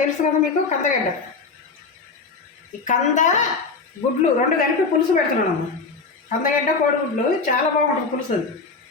తెలుసు కదా మీకు, కందగడ్డ. ఈ కంద గుడ్లు 2 కలిపి పులుసు పెడుతున్నాను. కందగడ్డ కోడిగుడ్లు చాలా బాగుంటుంది పులుసు, అది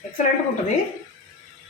ఎక్సలెంట్గా ఉంటుంది.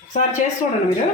ఒకసారి చేసి చూడండి మీరు.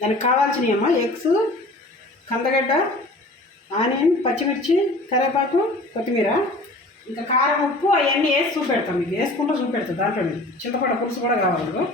దానికి కావాల్సినవి అమ్మ ఎగ్స్, కందగడ్డ, ఆనియన్, పచ్చిమిర్చి, కరివేపాకు, కొత్తిమీర, ఇంకా కారం, ఉప్పు అవన్నీ వేసి చూపెడతాం. మీకు వేసుకుంటూ చూపెడతాం. దాంట్లో చింతపండు పులుసు కూడా కావాలి.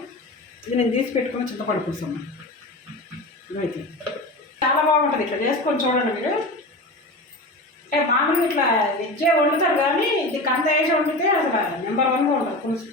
ఇది నేను తీసి పెట్టుకున్న చింతపండు పులుసు అమ్మ. ఇదైతే చాలా బాగుంటుంది. ఇట్లా చేసుకొని చూడండి మీరు. అంటే మామూలుగా ఇట్లా వెజ్జే వండుతారు కానీ ఇది కంద వేసి వండితే అసలు నెంబర్ 1గా ఉంటుంది పులుసు.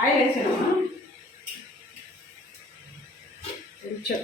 ఆయిల్ వేసానమ్మా కొంచెం.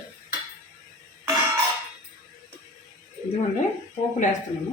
ఇదిగోండి పోపులు వేస్తున్నాను.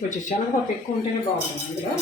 కొంచెం శనగపప్పు ఎక్కువ ఉంటేనే బాగుంటుంది. అందులో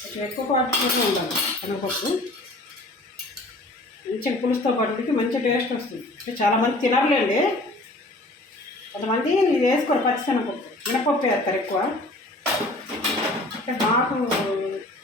కొంచెం ఎక్కువ క్వాంటిటీలో ఉండాలి శనగపప్పు. మంచిగా పులుసుతో పాటు మంచి టేస్ట్ వస్తుంది. అంటే చాలామంది తినరులేండి, కొంతమంది ఇది వేసుకోరు పచ్చిశనగపప్పు, మినపప్పు వేస్తారు ఎక్కువ. అంటే నాకు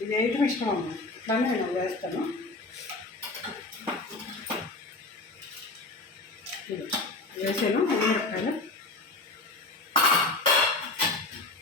ఇది వేయటం ఇష్టం అమ్మ, ఇట్లానే నేను వేస్తాను. వేసాను మిరపకాయలు,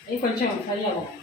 అవి కొంచెం ఫ్రై అవ్వాలి.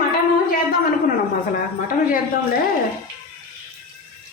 మటన్ చేద్దాం అనుకున్నాను అసలు, మటన్ చేద్దాంలే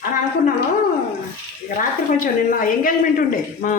అని అనుకున్నాను. ఇక రాత్రి కొంచెం నిన్న ఎంగేజ్మెంట్ ఉండే మా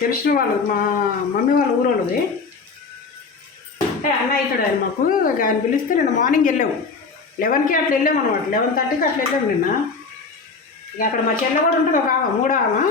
తెలిసిన వాళ్ళు, మా మమ్మీ వాళ్ళ ఊరోళ్ళది. అంటే అన్న అవుతాడు ఆయన మాకు. ఆయన పిలిస్తే నిన్న మార్నింగ్ వెళ్ళాము, 11కి అట్లా వెళ్ళాము అనమాట. 11:30కి అట్లా వెళ్ళాము నిన్న. ఇక అక్కడ మా చెల్లె కూడా ఉంటుంది, ఒక ఆమె, 3వ ఆమె.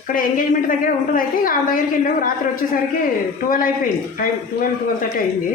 అక్కడ ఎంగేజ్మెంట్ దగ్గర ఉంటుంది. అయితే ఆ దగ్గరికి వెళ్ళాము. రాత్రి వచ్చేసరికి 12 అయిపోయింది టైం. 12:30 అయింది.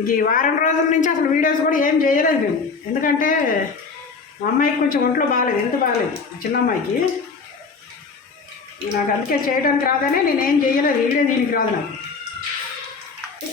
ఇది వారం రోజుల నుంచి అసలు వీడియోస్ కూడా ఏం చేయలేదు మేము. ఎందుకంటే మా అమ్మాయికి కొంచెం ఒంట్లో బాగాలేదు, ఎంత బాగాలేదు చిన్న అమ్మాయికి. నాకు అందుకే చేయడానికి రాదనే నేనేం చేయలేదు. వీడియో దీనికి రాదు నాకు.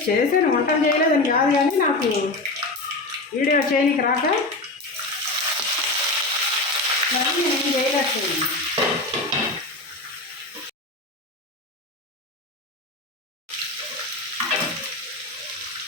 చేసాను, వంటలు చేయలేదని కాదు కానీ నాకు వీడియో చేయడానికి రాక నేనేం చేయలేదు.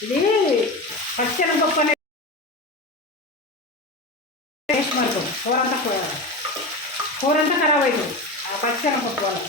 ఇది పచ్చిశనగపప్పు అనేది టేస్ట్ మారుతుంది. కూర అంతా ఖరాబ్ అవుతుంది ఆ పచ్చిశనగపప్పు వల్ల.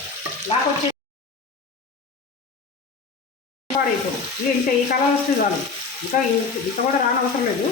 లాకొచ్చి పాడైపోతుంది. ఇది ఇంకా ఈ కలర్ వస్తుంది వాళ్ళు, ఇంకా ఇంత కూడా రానవసరం లేదు.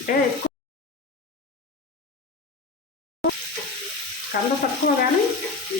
అంటే ఎక్కువ కంద తక్కువ కానీ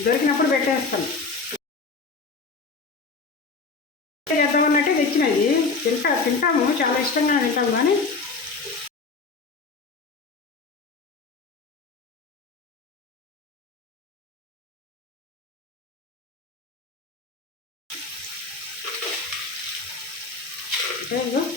దొరికినప్పుడు పెట్టేస్తాను. చేద్దామన్నట్టే తెచ్చినది. తింటాము, చాలా ఇష్టంగా తింటాము. కానీ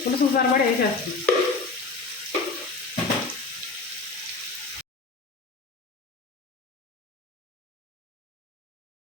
పులుసు సరిపడి వేసేస్తుంది.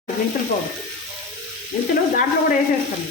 మెంతులు పౌడర్, మెంతులు దాంట్లో కూడా వేసేస్తాను.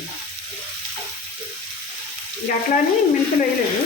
ఇక అట్లా అని మెంతులు వేయలేదు.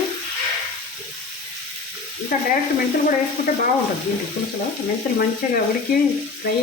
ఇంకా డైరెక్ట్ మెంతులు కూడా వేసుకుంటే బాగుంటుంది దీంట్లో పులుసులో. మెంతులు మంచిగా ఉడికి ఫ్రై.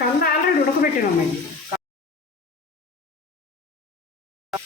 కంద ఆల్రెడీ ఉడకబెట్టినాం ఇది,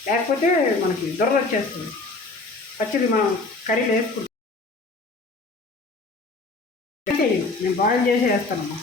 లేకపోతే మనకి దొర వచ్చేస్తుంది. పచ్చిది మనం కర్రీలో వేసుకుంటాం. నేను బాయిల్ చేసి వేస్తానమ్మా.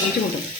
మంచిగా ఉంటుంది.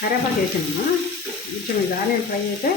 కరివేపాకు వేసానమ్మా. కొంచెం ఇది ఆనియన్ ఫ్రై అయితే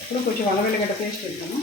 ఇప్పుడు కొంచెం అల్లం వెల్లిగడ్డ పేస్ట్ వేస్తాను.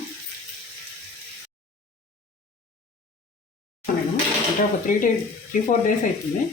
నేను అంటే ఒక 3-4 డేస్ అవుతుంది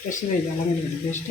ఫ్రెష్ వేసి అల్లం వెల్లిగడ్డ పేస్ట్.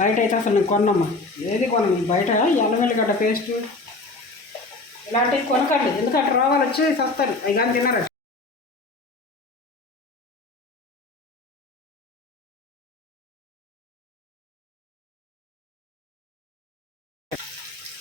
బయట అయితే అసలు నేను కొన్నమ్మా, ఏది కొనను బయట. ఈ అల్లం వెల్లిగడ్డ పేస్ట్ ఇలాంటివి కొనకండి, ఎందుకంటే రోగాలు వచ్చి సస్తారు అవి కానీ తిన్నారు.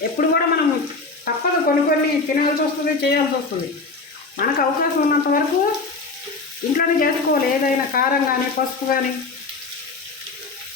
ఎప్పుడు కూడా మనం తప్పదు, కొన్ని తినాల్సి వస్తుంది, చేయాల్సి వస్తుంది. మనకు అవకాశం ఉన్నంత వరకు ఇంట్లోనే చేసుకోవాలి. ఏదైనా కారం కానీ పసుపు కానీ.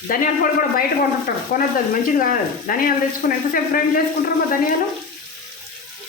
ధనియాల పొడి కూడా బయట కొంటుంటారు, కొనద్దు, అది మంచిది కాదు. ధనియాలు తెచ్చుకుని ఎంతసేపు గ్రైండ్ చేసుకుంటారు మా ధనియాలు?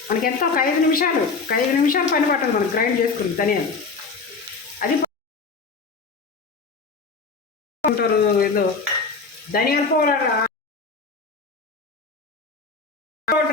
మనకి ఎంతో ఒక 5 నిమిషాలు పని పట్టదు మనకు గ్రైండ్ చేసుకుని ధనియాలు. అది ఉంటారు ఏదో ధనియాల పౌడర్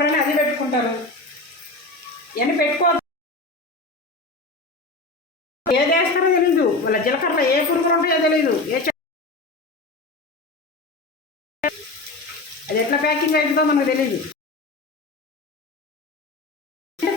అని అది పెట్టుకుంటారు. ఇవన్నీ పెట్టుకోవద్దు. ఏది వేస్తారో తెలీదు, వాళ్ళ జీలకర్రలో ఏ పురుగులు ఉంటాయో తెలీదు, అది ఎట్లా ప్యాకింగ్ అవుతుందో మనకు తెలీదు.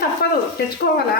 తప్పదు, తెచ్చుకోవాలా,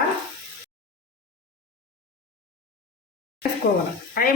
చేసుకోవాలా. టైం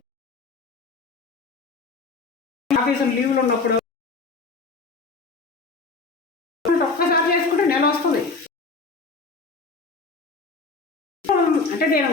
ఆఫీసులు లీవ్లు ఉన్నప్పుడు ఒక్కసారి చేసుకుంటే నెల వస్తుంది. అంటే నేను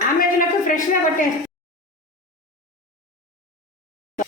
నాన్ వెజ్లకు ఫ్రెష్గా పట్టేస్తాను.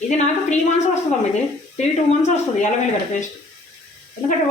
ఇది నాకు 3 months వస్తుందమ్మా. ఇది 2 months వస్తుంది అల్లం వెల్లిగడ్డ పేస్ట్. ఎందుకంటే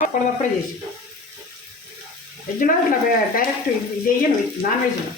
అప్పటికప్పుడే చేసి వెజ్లో ఇట్లా డైరెక్ట్ ఇది వేయను. నాన్ వెజ్లో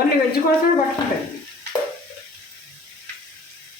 ఓన్లీ వెజ్ కోసమే పట్టుకుంటాయి.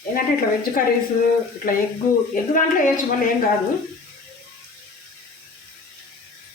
ఏంటంటే ఇట్లా వెజ్ కర్రీస్, ఇట్లా ఎగ్గు దాంట్లో వేయచ్చు, మళ్ళీ ఏం కాదు.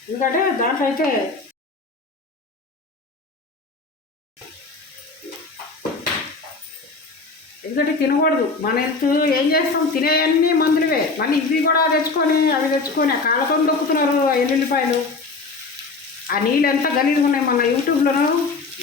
ఎందుకంటే దాంట్లో అయితే ఎందుకంటే తినకూడదు. మన హెల్త్ ఏం చేస్తాం, తినేవన్నీ మందులవే. మళ్ళీ ఇవి కూడా తెచ్చుకొని అవి తెచ్చుకొని ఆ కాళ్ళతో దొక్కుతున్నారు ఆ ఎల్లుల్లిపాయలు. ఆ నీళ్ళు ఎంత గలీజ్గా ఉన్నాయి. మన యూట్యూబ్లోనూ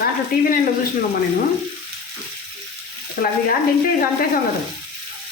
దాంట్లో టీవీ నైన్లో చూసినామమ్మా నేను. అసలు అవి కానీ తింటే ఇది అంతేసాం కదా.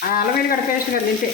ఆ అల్లం వెల్లిగడ్డ పేస్ట్ కానీ తింటే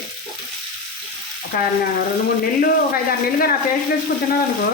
ఒక 2-3 నెలలు, ఒక 5-6 నెలలుగా నా పేస్ట్ వేసుకుని తిన్నారనుకో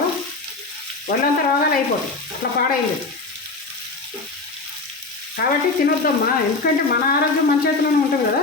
ఒళ్ళంతా రోగాలు అయిపోతాయి. అట్లా పాడైంది. కాబట్టి తినొద్దమ్మా. ఎందుకంటే మన ఆరోగ్యం మన చేతిలోనే ఉంటుంది కదా.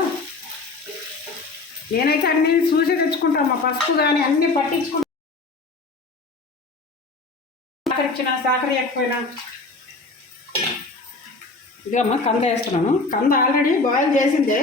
నేనైతే అన్నీ చూసి తెచ్చుకుంటామ్మా. పసుపు కానీ అన్నీ పట్టించుకుంటా. సాకర ఎక్కువైనా ఇదమ్మా కంద వేస్తున్నాను. కంద ఆల్రెడీ బాయిల్ చేసిందే,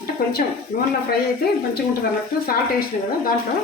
అంటే కొంచెం నూనెలో ఫ్రై అయితే మంచిగా ఉంటుంది అన్నట్టు. సాల్ట్ వేసింది కదా దాంట్లో,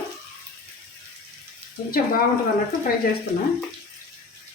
కొంచెం బాగుంటుంది అన్నట్టు ఫ్రై చేస్తున్నా.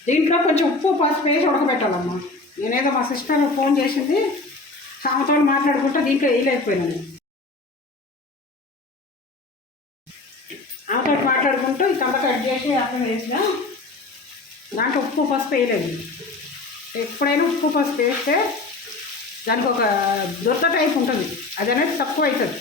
దీంట్లో కొంచెం ఉప్పు పసుపు వేసి ఉడకబెట్టాలమ్మా. నేనేదో మా సిస్టర్ ఫోన్ చేసింది, ఆమెతో మాట్లాడుకుంటా దీంట్లో వేయలేకపోయినాను. ఆమెతో మాట్లాడుకుంటూ ఈ కంద కట్ చేసి అక్కడ వేసిన దాంట్లో ఉప్పు పసుపు వేయలేదు. ఎప్పుడైనా ఉప్పు పసుపు వేస్తే దానికి ఒక దురద టైప్ ఉంటుంది, అది అనేది తక్కువ అవుతుంది.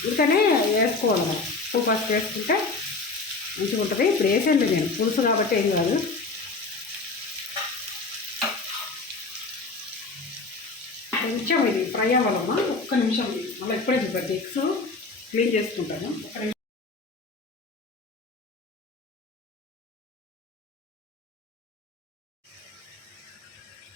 అందుకనే వేసుకోవాలి. ఉప్పు పసుపు వేసుకుంటే మంచిగా ఉంటుంది. ఇప్పుడు వేసేయండి, నేను పులుసు కాబట్టి ఏం కాదు. కొంచెం ఇది ఫ్రై అవ్వాలమ్మా. ఒక్క నిమిషం మళ్ళీ ఇప్పుడే చూపండి. ఎగ్స్ క్లీన్ చేసుకుంటాను. ఒక నిమిషం.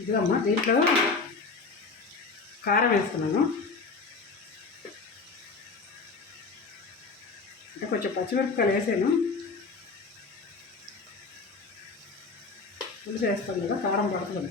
ఇదిగమ్మా దీంట్లో కారం వేస్తున్నాను. అంటే కొంచెం పచ్చిమిరపకాయలు వేసాను. పులుసు వేస్తాను కదా, కారం పడుతుంది.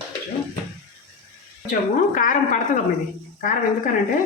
కొంచెము కారం పడుతుందమ్మా. ఇది కారం ఎందుకనంటే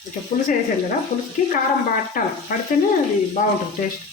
కొంచెం పులుసు వేసాను కదా, పులుసుకి కారం పట్టాలి. పడితేనే అది బాగుంటుంది టేస్ట్.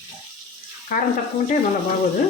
కారం తక్కువ ఉంటే మళ్ళీ బాగోదు.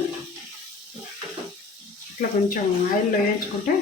ఇట్లా కొంచెం ఆయిల్లో వేయించుకుంటే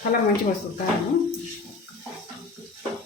కలర్ మంచిగా వస్తుంది కారం.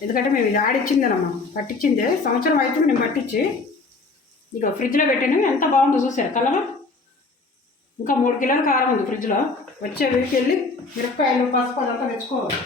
ఎందుకంటే మేము ఇది ఆడిచ్చిందేనమ్మా, పట్టించిందే. సంవత్సరం అయితే నేను పట్టించి ఇక ఫ్రిడ్జ్లో పెట్టాను. ఎంత బాగుందో చూసారు కలర్. ఇంకా 3 కిలోల కారం ఉంది ఫ్రిడ్జ్లో. వచ్చే వీటికి వెళ్ళి మిరపకాయలు పసుపు అదంతా తెచ్చుకోవాలి.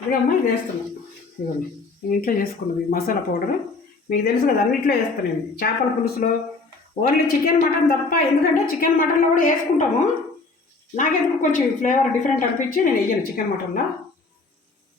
ఇదిగమ్మా ఇది వేస్తున్నాను. ఇదిగోండి నేను ఇంట్లో చేసుకున్నది మసాలా పౌడర్. మీకు తెలుసు కదా, అన్నింటిలో వేస్తాను నేను. చేపల పులుసులో ఓన్లీ చికెన్ మటన్ తప్ప. ఎందుకంటే చికెన్ మటన్లో కూడా వేసుకుంటాము. నాకెందుకు కొంచెం ఫ్లేవర్ డిఫరెంట్ అనిపించి నేను వేయను చికెన్ మటన్లో.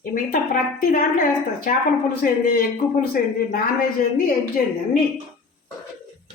ఈ మిగతా ప్రతి దాంట్లో వేస్తాను. చేపల పులుసు ఏంది, ఎగ్గు పులుసు ఏంది, నాన్ వెజ్ ఏంది, ఎగ్ ఏంది, అన్నీ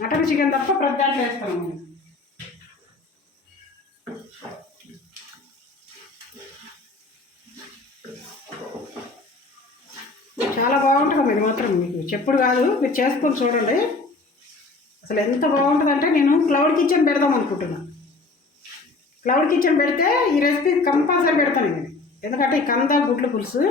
మటన్ చికెన్ తప్ప ప్రతి దాంట్లో వేస్తాను. చాలా బాగుంటుంది. ఇది మాత్రం మీకు చెప్పుడు కాదు, మీరు చేసుకొని చూడండి. అసలు ఎంత బాగుంటుందంటే నేను క్లౌడ్ కిచెన్ పెడదాం అనుకుంటున్నాను. క్లౌడ్ కిచెన్ పెడితే ఈ రెసిపీ కంపల్సరీ పెడతాను నేను. ఎందుకంటే ఈ కంద గుడ్ల పులుసు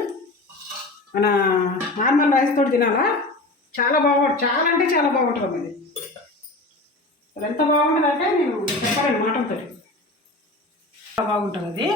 మన నార్మల్ రైస్ తోటి తినాలా, చాలా బాగుంటుంది. చాలా అంటే చాలా బాగుంటుంది అది. అది ఎంత బాగుంటుంది అంటే నేను చెప్పలేను మాటలతో. చాలా బాగుంటుంది అది.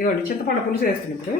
ఇవ్వండి చింతపండు పులుసు వేస్తుంది ఇప్పుడు.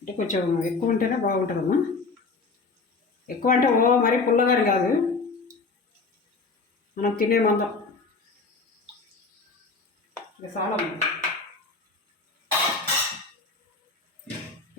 అంటే కొంచెం ఎక్కువ ఉంటేనే బాగుంటుందమ్మా. ఎక్కువ అంటే మరీ పుల్లగాని కాదు, మనం తినే మందం. ఇక చాలా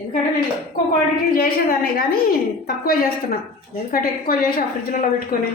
ఎందుకంటే నేను ఎక్కువ క్వాంటిటీ చేసేదాన్ని కానీ తక్కువ చేస్తున్నా. ఎందుకంటే ఎక్కువ చేసి ఆ ఫ్రిడ్జ్లలో పెట్టుకొని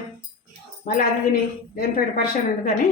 మళ్ళీ అది తిని దేనిపైన పరిచయం ఎందుకని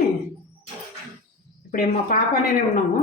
ఇప్పుడు మా పాప నేనే ఉన్నాము.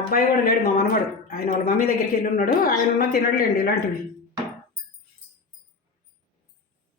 అబ్బాయి కూడా లేడు, మా మనవడు. ఆయన వాళ్ళ మమ్మీ దగ్గరికి వెళ్ళి ఉన్నాడు. ఆయన ఉన్న తినడులేండి ఇలాంటివి.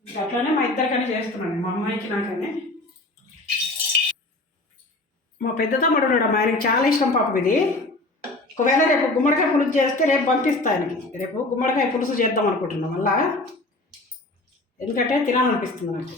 అట్లానే మా ఇద్దరికనే చేస్తున్నాను, మా అమ్మాయికి నాకనే. మా పెద్ద తమ్ముడు ఉన్నాడు, ఆయనకి చాలా ఇష్టం పాపం ఇది. ఒకవేళ రేపు గుమ్మడికాయ పులుసు చేస్తే రేపు పంపిస్తా ఆయనకి. రేపు గుమ్మడికాయ పులుసు చేద్దాం అనుకుంటున్నాం మళ్ళా, ఎందుకంటే తినాలనిపిస్తుంది నాకు.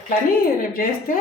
అట్లని రేపు చేస్తే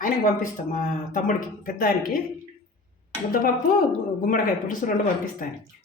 ఆయనకి పంపిస్తాం, మా తమ్ముడికి పెద్ద ఆయనకి. ముద్దపప్పు గుమ్మడికాయ పులుసు 2 పంపిస్తా ఆయనకి.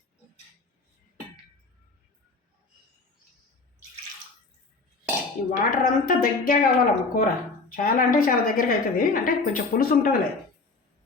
ఈ వాటర్ అంతా దగ్గర కావాలమ్మ కూర. చాలా అంటే చాలా దగ్గరగా అవుతుంది. అంటే కొంచెం పులుసు ఉంటుందిలే.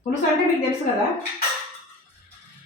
పులుసు అంటే మీకు తెలుసు కదా,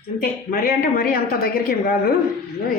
అంతే. మరీ అంటే మరీ అంత దగ్గరికి ఏం కాదు.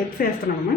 ఎగ్స్ వేస్తున్నాము,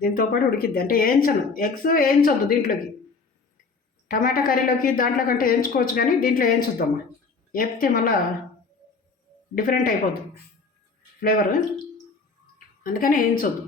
దీంతోపాటు ఉడికిద్ది. అంటే వేయించను, ఎగ్స్ వేయించొద్దు దీంట్లోకి. టమాటా కర్రీలోకి దాంట్లో కంటే వేయించుకోవచ్చు, కానీ దీంట్లో వేయించుద్దామా. వేపితే మళ్ళా డిఫరెంట్ అయిపోద్ది ఫ్లేవరు, అందుకని వేయించొద్దు.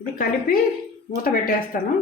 ఇది కలిపి మూత పెట్టేస్తాను.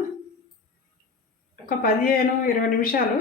ఒక 15-20 నిమిషాలు,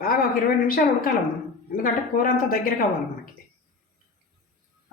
బాగా ఒక 20 నిమిషాలు ఉడకాలమ్మా. ఎందుకంటే కూర అంతా దగ్గర కావాలి మనకి,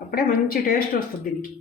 అప్పుడే మంచి టేస్ట్ వస్తుంది దీనికి.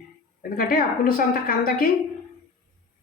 ఎందుకంటే ఆ పులుసు అంతా కందకి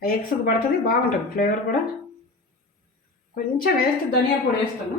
ఆ ఎగ్స్కి పడుతుంది, బాగుంటుంది ఫ్లేవర్ కూడా. కొంచెం వేస్తే ధనియా పొడి వేస్తాను.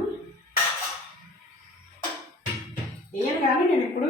వేయను కానీ నేను ఇప్పుడు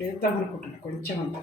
వేద్దాం అనుకుంటున్నాను కొంచెం అంతా.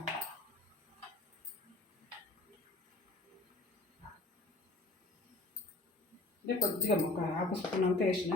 అంటే కొద్దిగా ఒక 1/2 స్పూన్ అంతా వేసిన.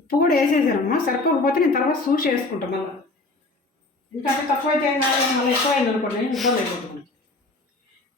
ఉప్పు కూడా వేసేసానమ్మా. సరిపోకపోతే నేను తర్వాత చూసి వేసుకుంటాను మళ్ళీ. ఎందుకంటే తక్కువ అయితే ఏం కాదు, మళ్ళీ ఎక్కువ అయింది అనుకోండి ఇబ్బంది అయిపోతుంది.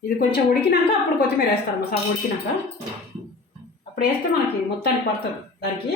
ఇది కొంచెం ఉడికినాక అప్పుడు కొత్తిమీర వేస్తాను. సగం ఉడికినాక అప్పుడు వేస్తే మనకి మొత్తానికి పడుతుంది దానికి.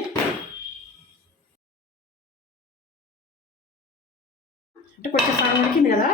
అంటే కొంచెం సగం ఉడికింది కదా,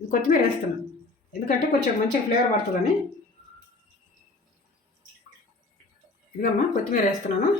ఇది కొత్తిమీర వేస్తున్నాను. ఎందుకంటే కొంచెం మంచిగా ఫ్లేవర్ పడుతుందని. ఇదిగమ్మా కొత్తిమీర వేస్తున్నాను.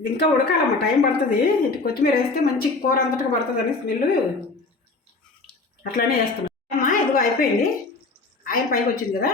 ఇది ఇంకా ఉడకాలమ్మా, టైం పడుతుంది. ఇటు కొత్తిమీర వేస్తే మంచి కూర అంతటా పడుతుందని స్మెల్, అట్లానే వేస్తున్నాను. అమ్మా ఇదిగో అయిపోయింది. ఆయిల్ పైకి వచ్చింది కదా,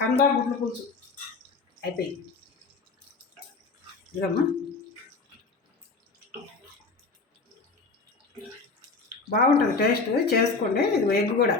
కంద గుడ్ల పులుసు అయిపోయింది. ఇదమ్మా బాగుంటుంది టేస్ట్, చేసుకోండి. ఇది ఎగ్ కూడా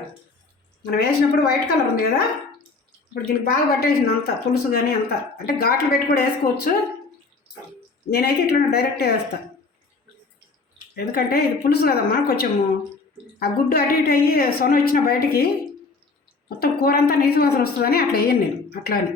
మనం వేసినప్పుడు వైట్ కలర్ ఉంది కదా, ఇప్పుడు దీనికి బాగా పట్టేసింది అంతా పులుసు కానీ అంతా. అంటే ఘాట్లు పెట్టి కూడా వేసుకోవచ్చు, నేనైతే ఇట్లా డైరెక్ట్ వేస్తాను. ఎందుకంటే ఇది పులుసు కదమ్మా, కొంచెము ఆ గుడ్డు అటు ఇటు అయ్యి సొన ఇచ్చిన బయటికి మొత్తం కూర అంతా నీసు వాసన వస్తుందని అట్లా వేయను నేను. అట్లా అని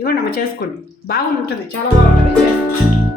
ఇవ్వండి అమ్మ, చేసుకోండి. బాగుంటుంది, చాలా బాగుంటుంది.